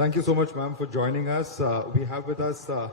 Thank you so much, ma'am, for joining us. We have with us the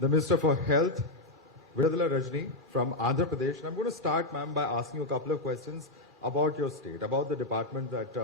Minister for Health, Vidadala Rajini from Andhra Pradesh. And I'm going to start, ma'am, by asking you a couple of questions about your state, about the department that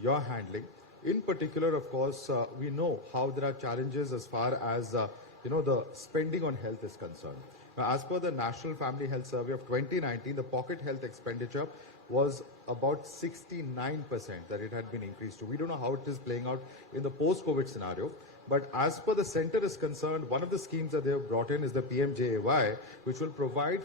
you're handling. In particular, of course, we know how there are challenges as far as the spending on health is concerned. Now, as per the National Family Health Survey of 2019, the pocket health expenditure was about 69% that it had been increased to. We don't know how it is playing out in the post-COVID scenario, but as per the center is concerned, one of the schemes that they have brought in is the PMJAY, which will provide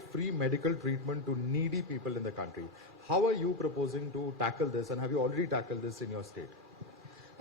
free medical treatment to needy people in the country. How are you proposing to tackle this, and have you already tackled this in your state?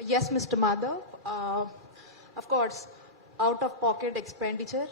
Yes, Mr. Madhav. Of course, out-of-pocket expenditure,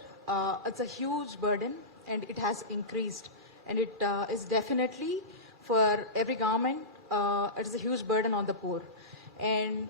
it's a huge burden and it has increased. And it is definitely, for every government, it is a huge burden on the poor. And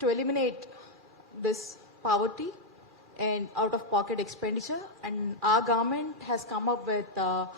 to eliminate this poverty and out-of-pocket expenditure, and our government has come up with a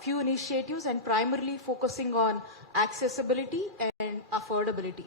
few initiatives and primarily focusing on accessibility and affordability.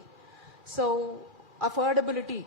So affordability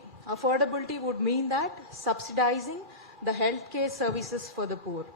would mean that subsidizing the healthcare services for the poor.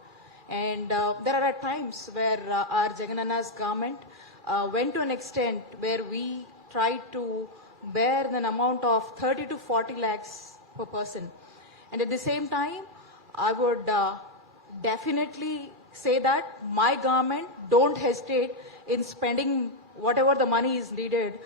And there are times where our Jaganana's government went to an extent where we tried to bear an amount of 30 to 40 lakhs per person. And at the same time, I would definitely say that my government don't hesitate in spending whatever the money is needed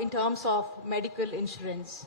in terms of medical insurance.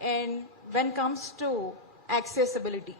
And when it comes to accessibility,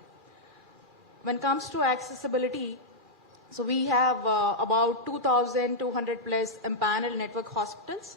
so we have about 2,200 plus empaneled network hospitals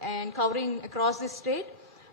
and covering across the state.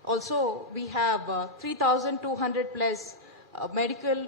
Also, we have 3,200 plus medical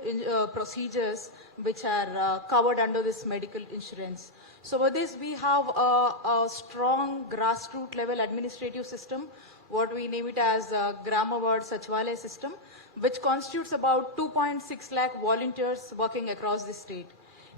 procedures which are covered under this medical insurance. So with this, we have a strong grassroots level administrative system, what we name it as Gramaward Sachwalaya system, which constitutes about 2.6 lakh volunteers working across the state.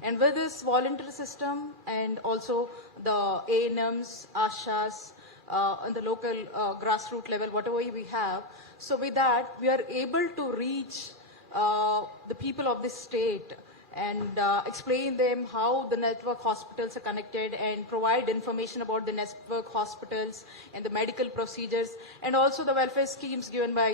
And with this volunteer system and also the ANMs, ASHAs, on the local grassroots level, whatever we have, so with that, we are able to reach the people of this state and explain them how the network hospitals are connected and provide information about the network hospitals and the medical procedures and also the welfare schemes given by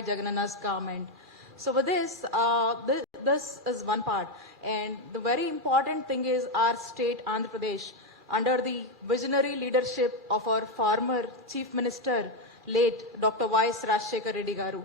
Jaganana's government. So with this, this is one part. And the very important thing is our state, Andhra Pradesh, under the visionary leadership of our former Chief Minister, late Dr. Y.S. Rajshekar Reddy Garu,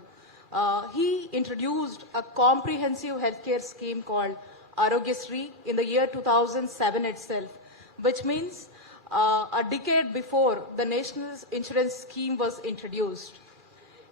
he introduced a comprehensive healthcare scheme called Arogyasri in the year 2007 itself, which means a decade before the national insurance scheme was introduced.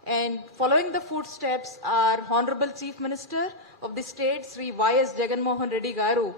And following the footsteps, our Honorable Chief Minister of the state, Sri Y.S. Jaganmohan Reddy Garu,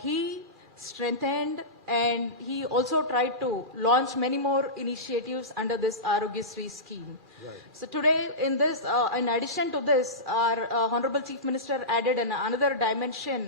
he strengthened and he also tried to launch many more initiatives under this Arogyasri scheme. Right. So today, in this, in addition to this, our Honorable Chief Minister added another dimension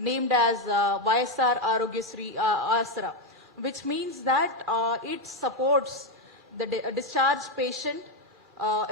named as YSR Arogyasri Asra, which means that it supports the discharged patient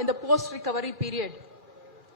in the post-recovery period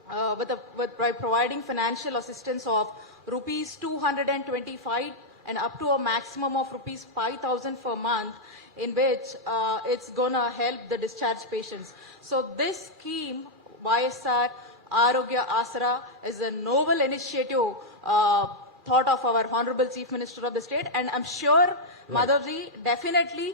by providing financial assistance of rupees 225 and up to a maximum of rupees 5,000 per month, in which it's gonna help the discharged patients. So this scheme, YSR Arogya Asara, is a novel initiative thought of our Honorable Chief Minister of the state, and I'm sure, right, Madhavji, definitely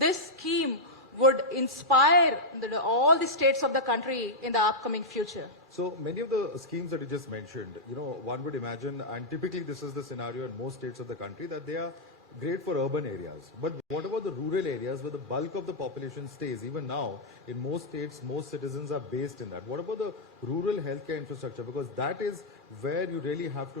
this scheme would inspire all the states of the country in the upcoming future. So many of the schemes that you just mentioned, one would imagine, and typically this is the scenario in most states of the country, that they are great for urban areas. But what about the rural areas where the bulk of the population stays? Even now, in most states, most citizens are based in that. What about the rural healthcare infrastructure? Because that is where you really have to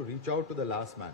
reach out to the last man.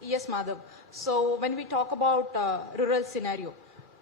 Yes, Madhav. So when we talk about rural scenario,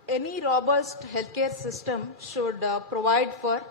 any robust healthcare system should provide for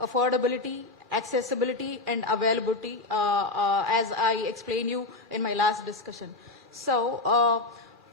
affordability, accessibility and availability, as I explained you in my last discussion. So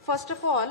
first of all,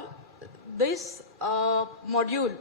this module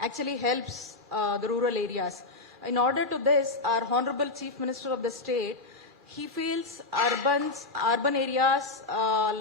actually helps the rural areas. In order to this, our Honorable Chief Minister of the state, he feels urban areas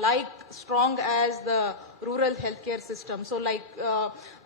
like strong as the rural healthcare system. So like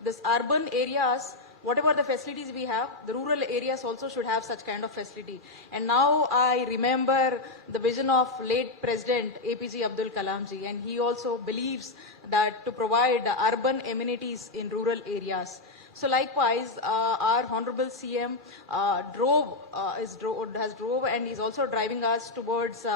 this urban areas, whatever the facilities we have, the rural areas also should have such kind of facility. And now I remember the vision of late President APJ Abdul Kalam ji, and he also believes that to provide urban amenities in rural areas. So likewise, our Honorable CM has drove and is also driving us towards,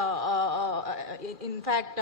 in fact,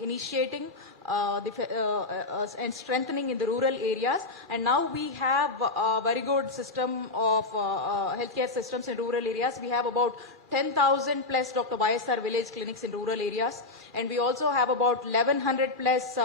initiating and strengthening in the rural areas. And now we have a very good system of healthcare systems in rural areas. We have about 10,000 plus Dr. YSR village clinics in rural areas. And we also have about 1,100 plus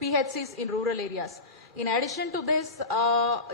PHCs in rural areas. In addition to this,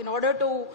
in order to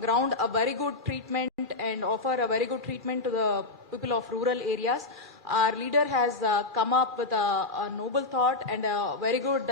ground a very good treatment and offer a very good treatment to the people of rural areas, our leader has come up with a noble thought and a very good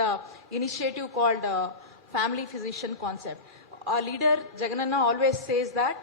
initiative called family physician concept. Our leader, Jagannanna, always says that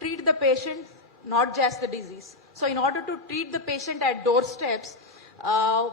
treat the patient, not just the disease. So in order to treat the patient at doorsteps,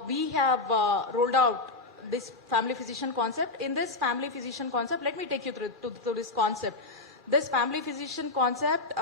we have rolled out this family physician concept. In this family physician concept, let me take you through this concept. This family physician concept,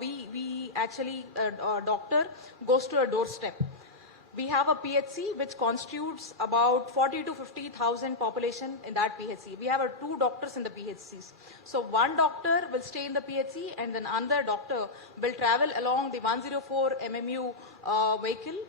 we actually, a doctor goes to a doorstep. We have a PHC which constitutes about 40 to 50,000 population in that PHC. We have 2 doctors in the PHCs. So one doctor will stay in the PHC and then another doctor will travel along the 104 MMU vehicle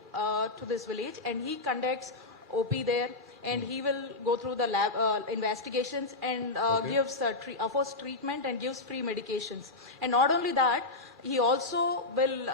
to this village, and he conducts OP there, and he will go through the lab investigations and gives offers treatment and gives free medications. And not only that, he also will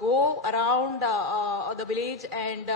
go around the village, and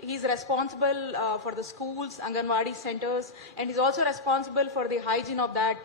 he's responsible for the schools, Anganwadi centers, and he's also responsible for the hygiene of that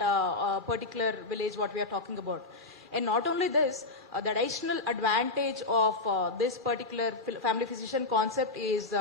particular village what we are talking about. And not only this, the additional advantage of this particular family physician concept is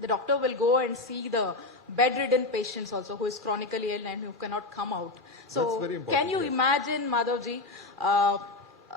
the doctor will go and see the bedridden patients also who is chronically ill and who cannot come out. So can you imagine, Madhavji, a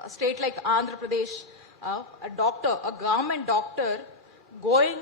state like Andhra Pradesh, a government doctor going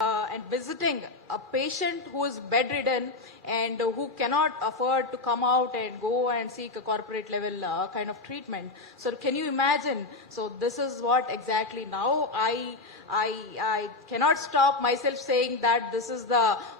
and visiting a patient who is bedridden and who cannot afford to come out and go and seek a corporate level kind of treatment. So can you imagine? So this is what exactly now I cannot stop myself saying that this is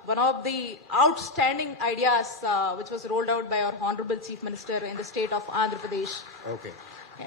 one of the outstanding ideas which was rolled out by our Honorable Chief Minister in the state of Andhra Pradesh. Okay.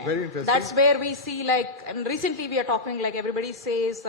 Very interesting. That's where we see, like, and recently we are talking, like everybody says,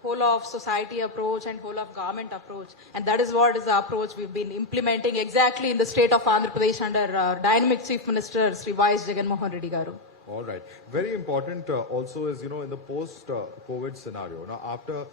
whole of society approach and whole of government approach. And that is what is the approach we've been implementing exactly in the state of Andhra Pradesh under dynamic Chief Minister Sri Y.S. Jagannath Reddy Garu. All right. Very important also is, in the post-COVID scenario, now after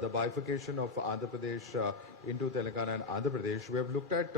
the bifurcation of Andhra Pradesh into Telangana and Andhra Pradesh, we have looked at,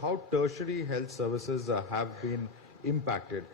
how tertiary health services have been impacted.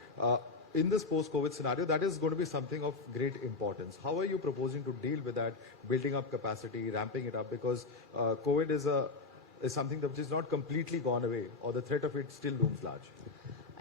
In this post-COVID scenario, that is going to be something of great importance. How are you proposing to deal with that, building up capacity, ramping it up? Because COVID is something that is not completely gone away, or the threat of it still looms large.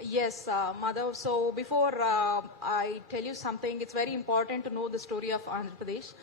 Yes, Madhav. So before I tell you something, it's very important to know the story of Andhra Pradesh.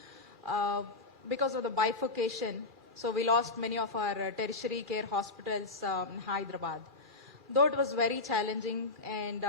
Because of the bifurcation, so we lost many of our tertiary care hospitals in Hyderabad. Though it was very challenging, and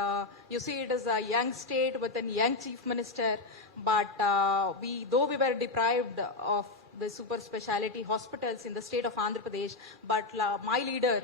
you see it is a young state with a young chief minister, but though we were deprived of the super speciality hospitals in the state of Andhra Pradesh, but my leader,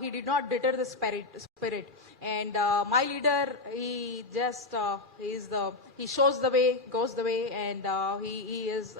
he did not deter the spirit. And my leader, he just, he shows the way, goes the way, and he has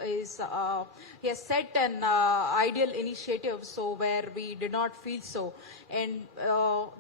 set an ideal initiative, so where we did not feel so. And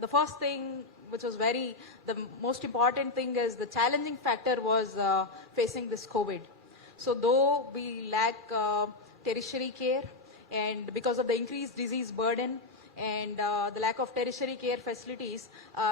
the first thing, which was the most important thing is the challenging factor was facing this COVID. So though we lack tertiary care, and because of the increased disease burden, and the lack of tertiary care facilities,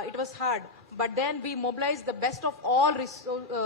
it was hard. But then we mobilized the best of all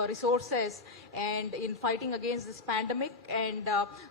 resources and in fighting against this pandemic, and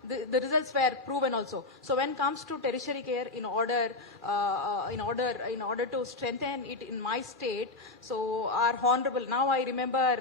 the results were proven also. So when it comes to tertiary care, in order to strengthen it in my state, so our honorable, now I remember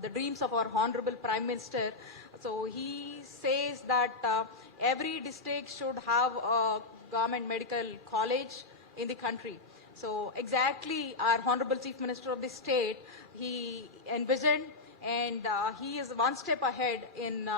the dreams of our honorable Prime Minister. So he says that every district should have a government medical college in the country. So exactly our Honorable Chief Minister of the state, he envisioned, and he is one step ahead in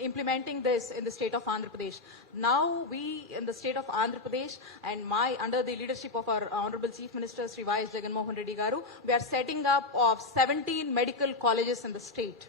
implementing this in the state of Andhra Pradesh. Now we in the state of Andhra Pradesh, and under the leadership of our Honorable Chief Minister Sri Y. S. Jagannath Reddy Garu, we are setting up of 17 medical colleges in the state.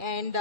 And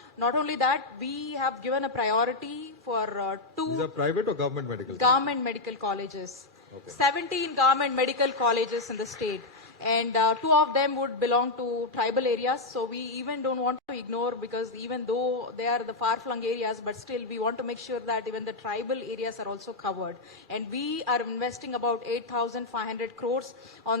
not only that, we have given a priority for two... These are private or government medical colleges? Government medical colleges. Okay. 17 government medical colleges in the state. And 2 of them would belong to tribal areas. So we even don't want to ignore, because even though they are the far-flung areas, but still we want to make sure that even the tribal areas are also covered. And we are investing about 8,500 crores on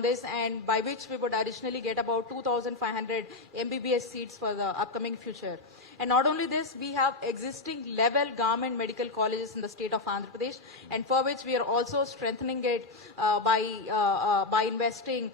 this, and by which we would additionally get about 2,500 MBBS seats for the upcoming future. And not only this, we have existing level government medical colleges in the state of Andhra Pradesh, and for which we are also strengthening it by investing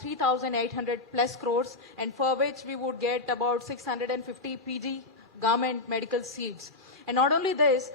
3,800 plus crores, and for which we would get about 650 PG government medical seats. And not only this,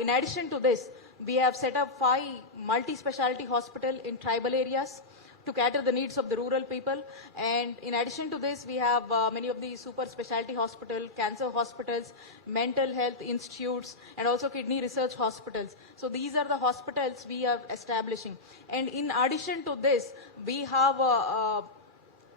in addition to this, we have set up 5 multi-specialty hospitals in tribal areas to cater the needs of the rural people. And in addition to this, we have many of the super specialty hospitals, cancer hospitals, mental health institutes, and also kidney research hospitals. So these are the hospitals we are establishing. And in addition to this, we have a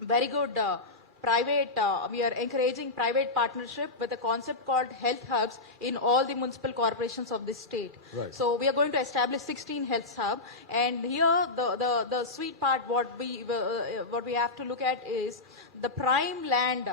very good we are encouraging private partnership with a concept called health hubs in all the municipal corporations of this state. Right. So we are going to establish 16 health hubs, and here the sweet part, what we have to look at is the prime land.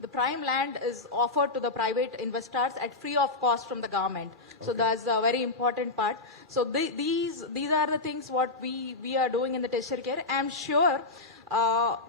The prime land is offered to the private investors at free of cost from the government. So that's a very important part. So these are the things what we are doing in the tertiary care. I'm sure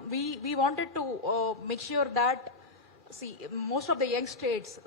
we wanted to make sure that, see, most of the young states,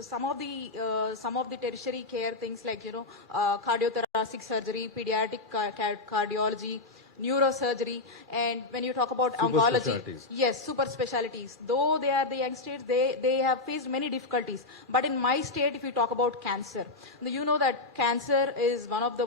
some of the tertiary care things like, cardiothoracic surgery, pediatric cardiology, neurosurgery, and when you talk about oncology, yes, super specialties. Though they are the young states, they have faced many difficulties. But in my state, if you talk about cancer, you know that cancer is one of the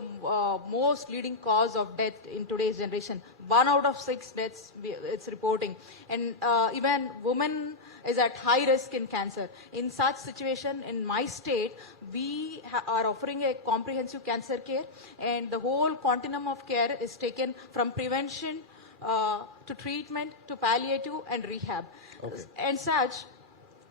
most leading cause of death in today's generation. 1 out of 6 deaths it's reporting, and even women is at high risk in cancer. In such situation, in my state, we are offering a comprehensive cancer care, and the whole continuum of care is taken from prevention to treatment to palliative and rehab. Okay. And such,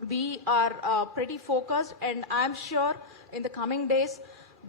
we are pretty focused, and I'm sure in the coming days,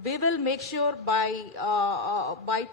we will make sure by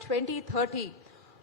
2030,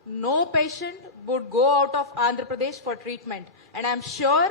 no patient would go out of Andhra Pradesh for treatment. And I'm sure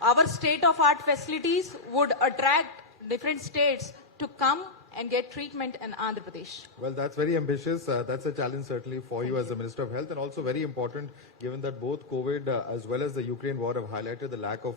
our state-of-art facilities would attract different states to come and get treatment in Andhra Pradesh. Well, that's very ambitious. That's a challenge certainly for you as the Minister of Health, and also very important given that both COVID as well as the Ukraine war have highlighted the lack of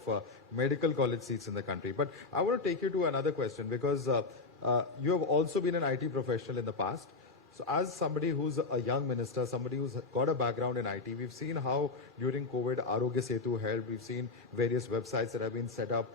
medical college seats in the country. But I want to take you to another question, because you have also been an IT professional in the past. So as somebody who's a young minister, somebody who's got a background in IT, we've seen how during COVID, Arogya Setu helped. We've seen various websites that have been set up.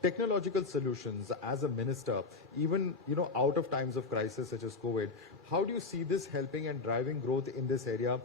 Technological solutions as a minister, even, out of times of crisis such as COVID, how do you see this helping and driving growth in this area?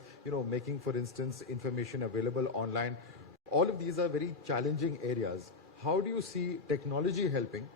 Making, for instance, information available online. All of these are very challenging areas. How do you see technology helping,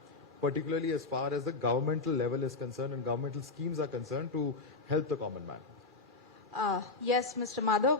particularly as far as the governmental level is concerned and governmental schemes are concerned, to help the common man? Yes, Mr. Madhav.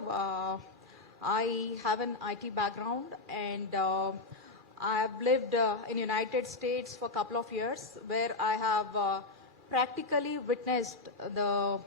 I have an IT background, and I have lived in United States for a couple of years, where I have practically witnessed the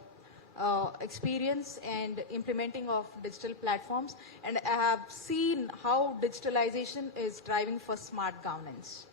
experience and implementing of digital platforms, and I have seen how digitalization is driving for smart governance.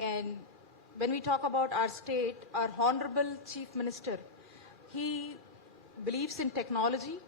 And when we talk about our state, our Honorable Chief Minister, he believes in technology,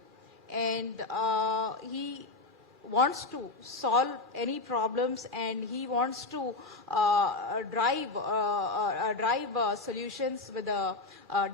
and he wants to solve any problems, and he wants to drive solutions with a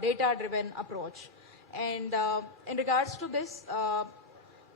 data-driven approach. And in regards to this,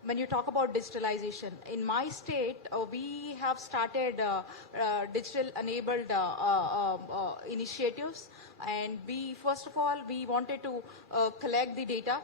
when you talk about digitalization, in my state, we have started digital-enabled initiatives, and first of all, we wanted to collect the data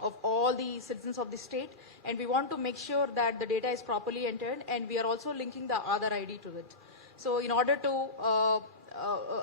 of all the citizens of the state, and we want to make sure that the data is properly entered, and we are also linking the Aadhaar ID to it. So in order to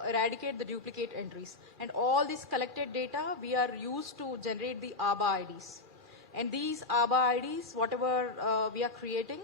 eradicate the duplicate entries, and all this collected data we are used to generate the ABA IDs. And these ABA IDs, whatever we are creating,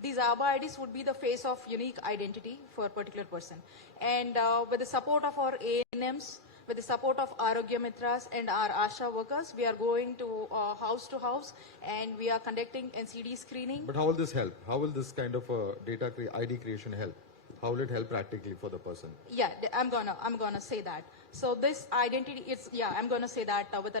these ABA IDs would be the face of unique identity for a particular person. And with the support of our ANMs, with the support of Arogya Mitras and our ASHA workers, we are going to house, and we are conducting NCD screening. But how will this help? How will this kind of data ID creation help? How will it help practically for the person? Yeah, I'm gonna say that. So this identity, I'm gonna say that with a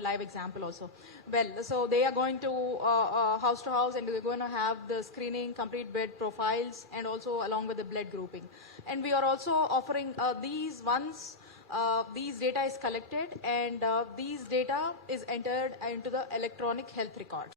live example also. Well, so they are going to house, and we're going to have the screening, complete blood profiles, and also along with the blood grouping. And we are also offering these once these data is collected, and these data is entered into the electronic health record.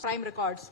Crime records.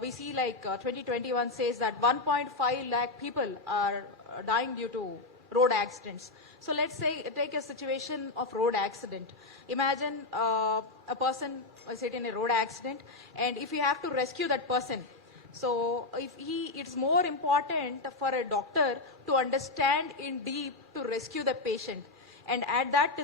We see like 2021 says that 1.5 lakh people are dying due to road accidents. So let's say, take a situation of road accident. Imagine a person is hit in a road accident, and if you have to rescue that person, so it's more important for a doctor to understand in deep to rescue the patient. And at that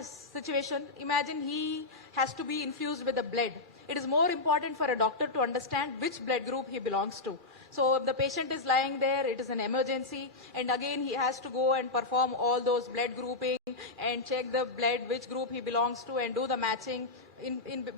situation, imagine he has to be infused with the blood. It is more important for a doctor to understand which blood group he belongs to. So if the patient is lying there, it is an emergency, and again he has to go and perform all those blood grouping and check the blood, which group he belongs to, and do the matching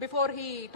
before he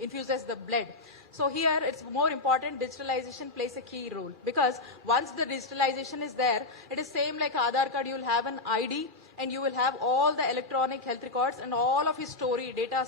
infuses the blood. So here it's more important, digitalization plays a key role, because once the digitalization is there, it is same like Aadhaar card. You will have an ID, and you will have all the electronic health records, and all of his story, data,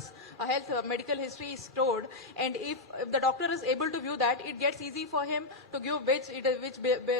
medical history is stored. And if the doctor is able to view that, it gets easy for him to give which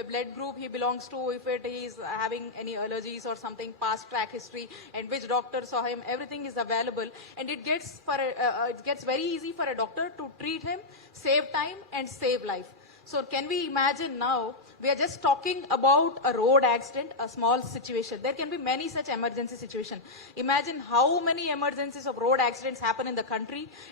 blood group he belongs to, if he is having any allergies or something, past track history, and which doctor saw him. Everything is available, and it gets very easy for a doctor to treat him, save time and save life. So can we imagine now, we are just talking about a road accident, a small situation. There can be many such emergency situations. Imagine how many emergencies of road accidents happen in the country,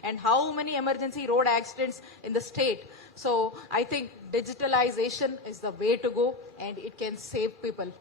and how many emergency road accidents in the state. So I think digitalization is the way to go, and it can save people.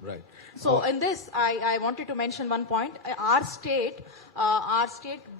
Right. So in this, I wanted to mention one point. Our state,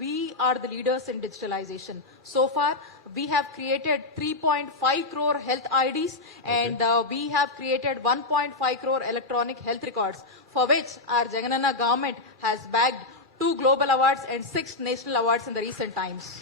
we are the leaders in digitalization. So far, we have created 3.5 crore health IDs, and we have created 1.5 crore electronic health records, for which our Jagannath government has bagged 2 global awards and 6 national awards in the recent times.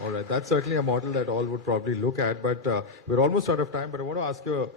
All right. That's certainly a model that all would probably look at, but we're almost out of time. But I want to ask you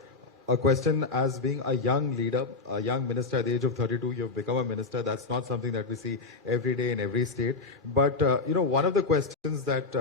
a question. As being a young leader, a young minister at the age of 32, you've become a minister. That's not something that we see every day in every state. But, one of the questions that,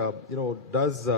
does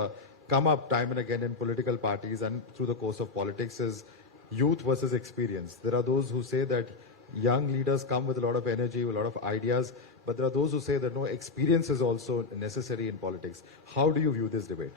come up time and again in political parties and through the course of politics is youth versus experience. There are those who say that young leaders come with a lot of energy, with a lot of ideas, but there are those who say that no, experience is also necessary in politics. How do you view this debate?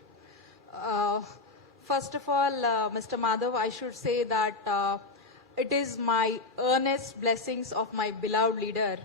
First of all, Mr. Madhav, I should say that it is my earnest blessings of my beloved leader,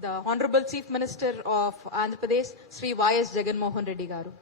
the Honorable Chief Minister of Andhra Pradesh, Sri Y.S. Jaganmohan Reddy Garu.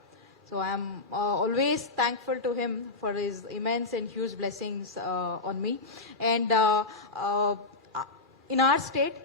So I am always thankful to him for his immense and huge blessings on me. And in our state,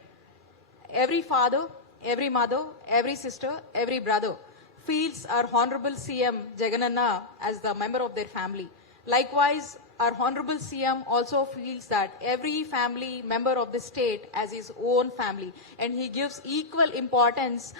every father, every mother, every sister, every brother feels our Honorable CM Jagannatha as the member of their family. Likewise, our Honorable CM also feels that every family member of the state as his own family, and he gives equal importance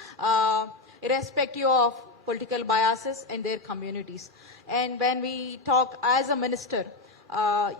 irrespective of political biases in their communities. And when we talk as a minister,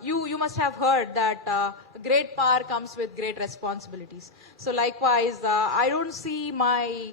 you must have heard that great power comes with great responsibilities. So likewise, I don't see my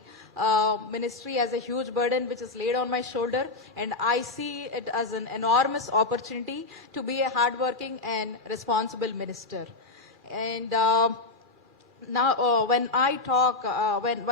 ministry as a huge burden which is laid on my shoulder, and I see it as an enormous opportunity to be a hardworking and responsible minister. And now, when I talk, when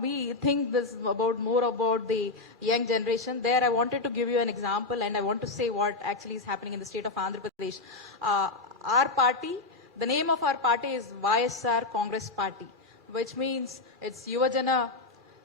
we think this about more about the young generation, there I wanted to give you an example, and I want to say what actually is happening in the state of Andhra Pradesh. Our party, the name of our party is YSR Congress Party, which means it's Yuvajana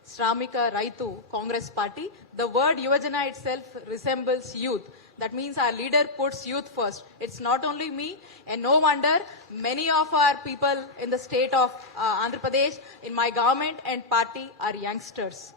Shramika Raitu Congress Party. The word Yuvajana itself resembles youth. That means our leader puts youth first. It's not only me, and no wonder many of our people in the state of Andhra Pradesh, in my government and party, are youngsters.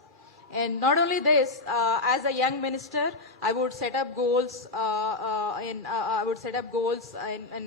And not only this, as a young minister, I would set up goals in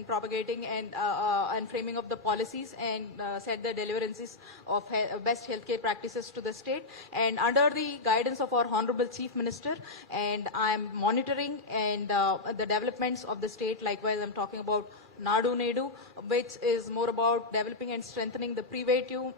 propagating and framing of the policies, and set the deliverances of best healthcare practices to the state. And under the guidance of our Honorable Chief Minister, and I'm monitoring and the developments of the state. Likewise, I'm talking about Nadu Nedu, which is more about developing and strengthening the preventive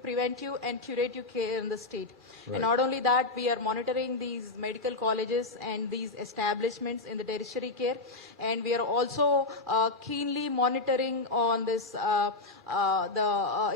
and curative care in the state. Right. And not only that, we are monitoring these medical colleges and these establishments in the tertiary care, and we are also keenly monitoring on this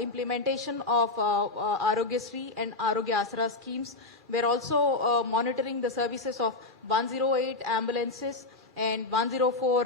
implementation of Arogyasri and Arogya Asra schemes. We are also monitoring the services of 108 ambulances and 104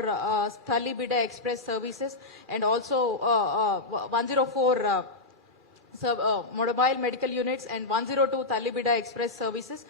Thalli Bida Express services, and also 104 mobile medical units and 102 Thalli Bida Express services.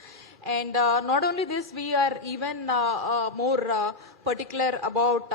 And not only this, we are even more particular about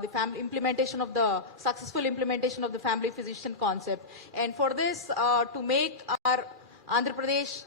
the implementation of the successful implementation of the family physician concept. And for this, to make our Andhra Pradesh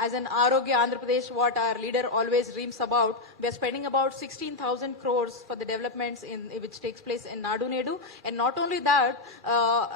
as an Arogya Andhra Pradesh, what our leader always dreams about, we are spending about 16,000 crores for the developments which takes place in Nadu Nedu. And not only that,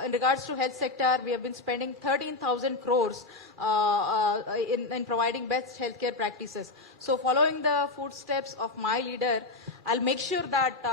in regards to health sector, we have been spending 13,000 crores in providing best healthcare practices. So following the footsteps of my leader, I'll make sure that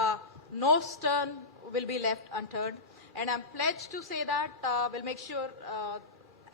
no stone will be left unturned. And I'm pledged to say that we'll make sure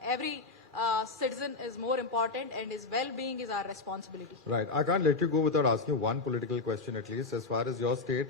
every citizen is more important, and his well-being is our responsibility. Right. I can't let you go without asking you one political question at least. As far as your state,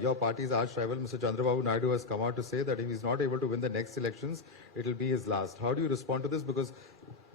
your party's arch rival, Mr. Chandrababu Naidu, has come out to say that if he's not able to win the next elections, it will be his last. How do you respond to this? Because,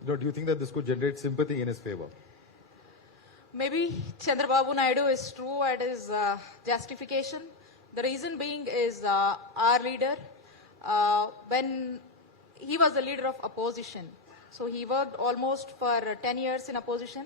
do you think that this could generate sympathy in his favor? Maybe Chandrababu Naidu is true at his justification. The reason being is our leader, when he was the leader of opposition, so he worked almost for 10 years in opposition.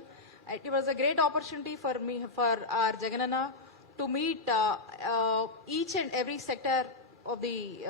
It was a great opportunity for me, for our Jaganana, to meet each and every sector of the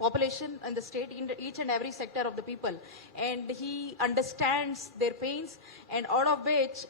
population in the state, in each and every sector of the people. And he understands their pains, and out of which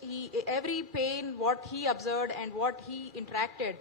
every pain, what he observed and what he interacted,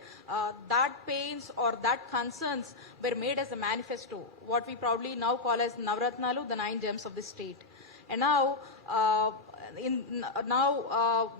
that pains or that concerns were made as a manifesto, what we proudly now call as Navratnalu, the 9 gems of the state. And now,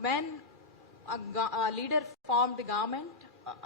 when a leader formed the government,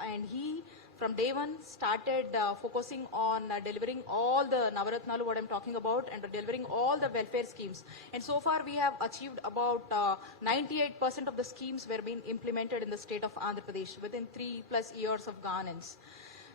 and he from day one started focusing on delivering all the Navaratnalu, what I'm talking about, and delivering all the welfare schemes. And so far we have achieved about 98% of the schemes were being implemented in the state of Andhra Pradesh within 3+ years of governance.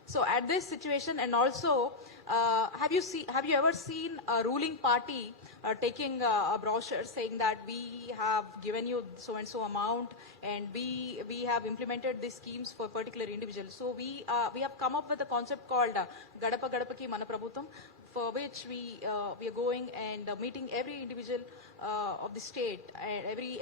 So at this situation, and also, have you ever seen a ruling party taking a brochure saying that we have given you so and so amount, and we have implemented these schemes for particular individuals? So we have come up with a concept called Gadapa Gadapaki Mana Prabhutam, for which we are going and meeting every individual of the state, and every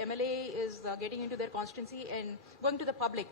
MLA is getting into their constituency and going to the public.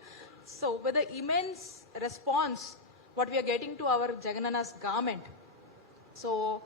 So with the immense response what we are getting to our Jaganana's government. So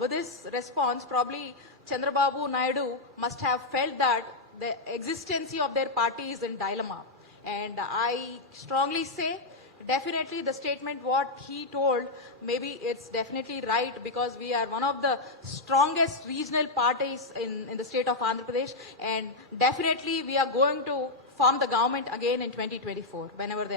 with this response, probably Chandrababu Naidu must have felt that the existence of their party is in dilemma. And I strongly say definitely the statement what he told, maybe it's definitely right, because we are one of the strongest regional parties in the state of Andhra Pradesh, and definitely we are going to form the government again in 2024 whenever the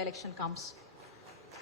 election comes.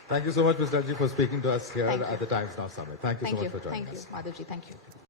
Thank you so much, Ms. Ranji, for speaking to us here Thank you. at the Times Now Summit. Thank you so much for joining Thank you, us. Madhavji. Thank you.